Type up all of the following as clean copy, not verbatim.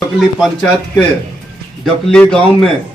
डोकली पंचायत के डोकली गांव में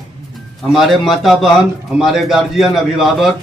हमारे माता बहन, हमारे गार्जियन, अभिभावक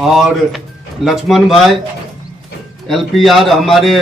और लक्ष्मण भाई, LPR, हमारे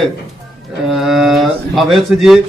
भवेश जी,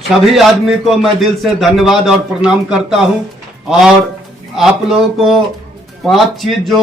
सभी आदमी को मैं दिल से धन्यवाद और प्रणाम करता हूं। और आप लोगों को 5 चीज़ जो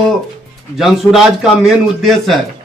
जनसुराज का मेन उद्देश्य है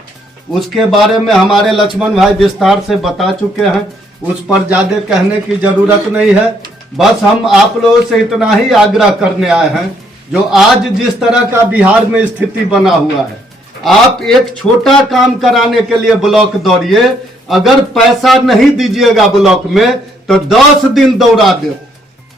उसके बारे में हमारे लक्ष्मण भाई विस्तार से बता चुके हैं, उस पर ज़्यादा कहने की ज़रूरत नहीं है। बस हम आप लोगों से इतना ही आग्रह करने आए हैं, जो आज जिस तरह का बिहार में स्थिति बना हुआ है, आप एक छोटा काम कराने के लिए ब्लॉक दौड़िए, अगर पैसा नहीं दीजिएगा ब्लॉक में तो 10 दिन दौड़ा दे,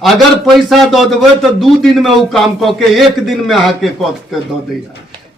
अगर पैसा दो देवे तो 2 दिन में वो काम करके 1 दिन में आके दो दिया।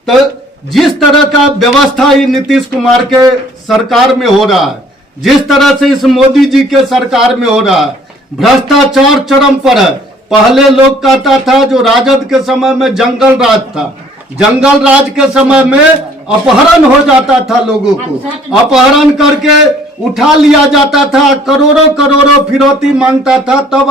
तो जिस तरह का व्यवस्था ये नीतीश कुमार के सरकार में हो रहा है, जिस तरह से इस मोदी जी के सरकार में हो रहा है, भ्रष्टाचार चरम पर है। पहले लोग कहता था जो राजद के समय में जंगल राज था, जंगल राज के समय में अपहरण हो जाता था, लोगों को अपहरण करके उठा लिया जाता था, करोड़ों करोड़ों फिरौती मांगता था, तब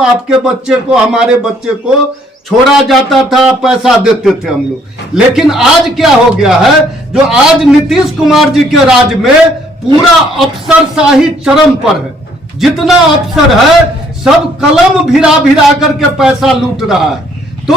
आपके बच्चे को, हमारे बच्चे को छोड़ा जाता था, पैसा देते थे हम लोग। लेकिन आज क्या हो गया है, जो आज नीतीश कुमार जी के राज में पूरा अफसरशाही चरम पर है। जितना अफसर है सब कलम भिरा भिरा करके पैसा लूट रहा है। तो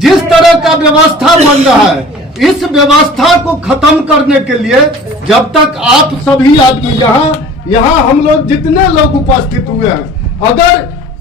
जिस तरह का व्यवस्था बन रहा है, इस व्यवस्था को खत्म करने के लिए जब तक आप सभी आदमी यहाँ हम लोग जितने लोग उपस्थित हुए हैं, अगर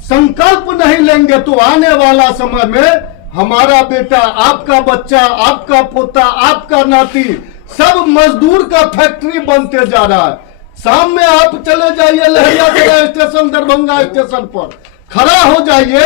संकल्प नहीं लेंगे तो आने वाला समय में हमारा बेटा, आपका बच्चा, आपका पोता, आपका नाती सब मजदूर का फैक्ट्री बनते जा रहा है। शाम में आप चले जाइए लहरियासराय स्टेशन, दरभंगा स्टेशन पर खड़ा हो जाइए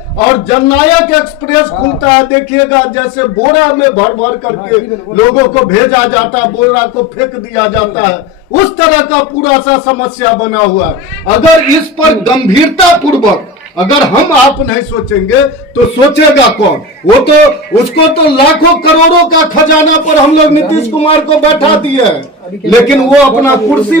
और जननायक एक्सप्रेस खुलता है, देखिएगा जैसे बोरा में भर भर करके लोगों को भेजा जाता है, बोरा को फेंक दिया जाता है, उस तरह का पूरा सा समस्या बना हुआ है। अगर इस पर गंभीरता पूर्वक अगर हम आप नहीं सोचेंगे तो सोचेगा कौन? वो तो उसको तो लाखों करोड़ों का खजाना पर हम लोग नीतीश कुमार को बैठा दिए हैं, लेकिन वो अपना कुर्सी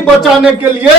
बचाने के लिए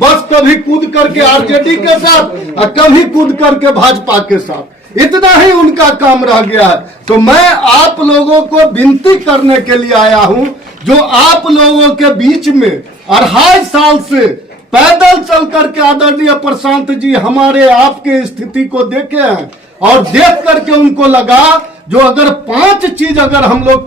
बस कभी कूद करके आरजेडी के साथ और कभी कूद करके भाजपा के साथ, इतना ही उनका काम रह गया है। तो मैं आप लोगों को विनती करने के लिए आया हूं, जो आप लोगों के बीच में 2.5 साल से पैदल चल करके आदरणीय प्रशांत जी हमारे आपके स्थिति को देखे हैं, और देख करके उनको लगा जो अगर 5 चीज अगर हम लोग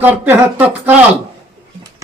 करते हैं तत्काल,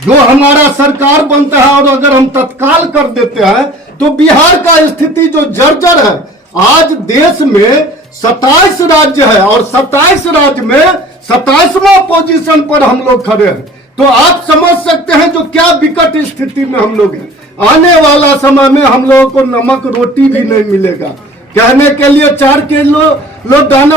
जो हमारा सरकार बनता है और अगर हम तत्काल कर देते हैं तो बिहार का स्थिति जो जर्जर है, आज देश में 27 राज्य है और 27 राज्य में 27वां पोजीशन पर हम लोग खड़े हैं। तो आप समझ सकते हैं जो क्या विकट स्थिति में हम लोग हैं। आने वाला समय में हम लोगों को नमक रोटी भी नहीं मिलेगा। कहने के लिए 4 किलो दाना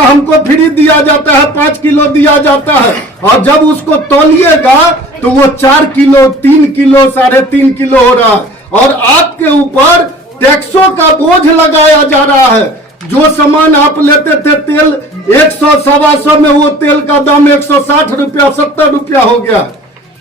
हमको फ्री दिया जाता है, 5 किलो दिया जाता है, और जब उसको तौलिएगा तो वो 4 किलो, 3 किलो, 3.5 किलो हो रहा है। और आपके ऊपर टैक्सों का बोझ लगाया जा रहा है। जो सामान आप लेते थे तेल 100 सवा 100 में, वो तेल का दाम 160 रुपया, 70 रुपया हो गया।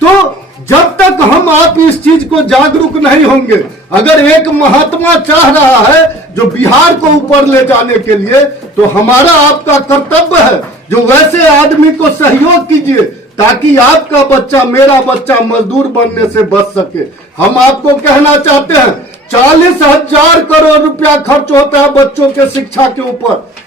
तो जब तक हम आप इस चीज को जागरूक नहीं होंगे, अगर एक महात्मा चाह रहा है जो बिहार को ऊपर ले जाने के लिए, तो हमारा आपका कर्तव्य है जो वैसे आदमी को सहयोग कीजिए ताकि आपका बच्चा, मेरा बच्चा मजदूर बनने से बच सके। हम आपको कहना चाहते हैं 40,000 करोड़ रुपया खर्च होता है बच्चों के शिक्षा के ऊपर।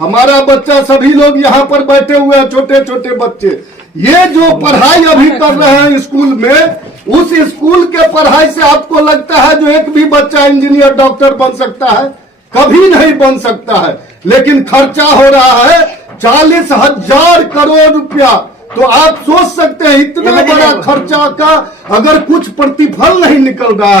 हमारा बच्चा, सभी लोग यहाँ पर बैठे हुए हैं, छोटे छोटे बच्चे, ये जो पढ़ाई अभी कर रहे हैं स्कूल में, उस स्कूल के पढ़ाई से आपको लगता है जो एक भी बच्चा इंजीनियर, डॉक्टर बन सकता है? कभी नहीं बन सकता है। लेकिन खर्चा हो रहा है 40,000 करोड़ रुपया। तो आप सोच सकते हैं इतना बड़ा खर्चा का अगर कुछ प्रतिफल नहीं निकल रहा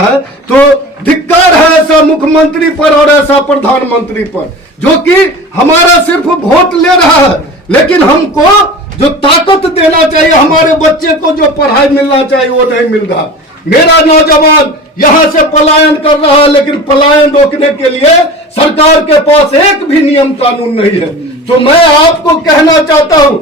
है तो धिक्कार है ऐसा मुख्यमंत्री पर और ऐसा प्रधानमंत्री पर, जो कि हमारा सिर्फ वोट ले रहा है, लेकिन हमको जो ताकत देना चाहिए, हमारे बच्चे को जो पढ़ाई मिलना चाहिए वो नहीं मिल रहा। मेरा नौजवान यहाँ से पलायन कर रहा है, लेकिन पलायन रोकने के लिए सरकार के पास एक भी नियम कानून नहीं है। तो मैं आपको कहना चाहता हूं,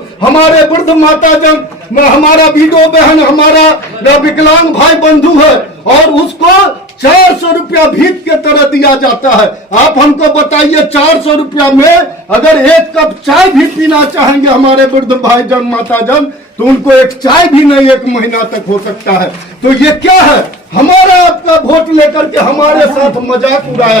हमारे वृद्ध माता जन, हमारा विडो बहन, हमारा विकलांग भाई बंधु है और उसको 400 रुपया भीख के तरह दिया जाता है। आप हमको बताइए 400 रुपया में अगर एक कप चाय भी पीना चाहेंगे हमारे वृद्ध भाई जन माता जन, तो उनको एक चाय भी नहीं एक महीना तक हो सकता है। तो ये क्या है? हमारा आपका वोट लेकर के हमारे साथ मजाक उड़ाया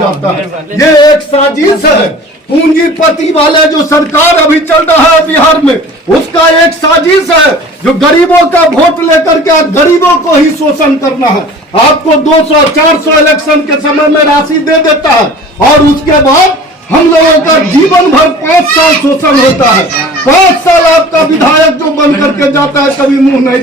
जाता है। ये एक साजिश है। पूंजीपति वाले जो सरकार अभी चल रहा है बिहार में, उसका एक साजिश है जो गरीबों का वोट लेकर के गरीबों को ही शोषण करना है। आपको 200-400 इलेक्शन के समय में राशि दे देता है और उसके बाद हम लोगों का जीवन भर 5 साल शोषण होता है। 5 साल आपका विधायक जो बन करके जाता है कभी मुंह नहीं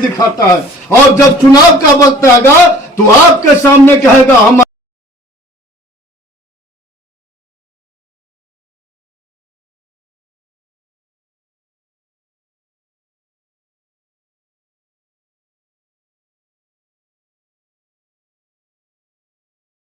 दिखाता है, और जब चुनाव का वक्त आएगा तो आपके सामने कहेगा हम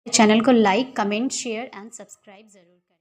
चैनल को like, comment, share and subscribe जरूर करें।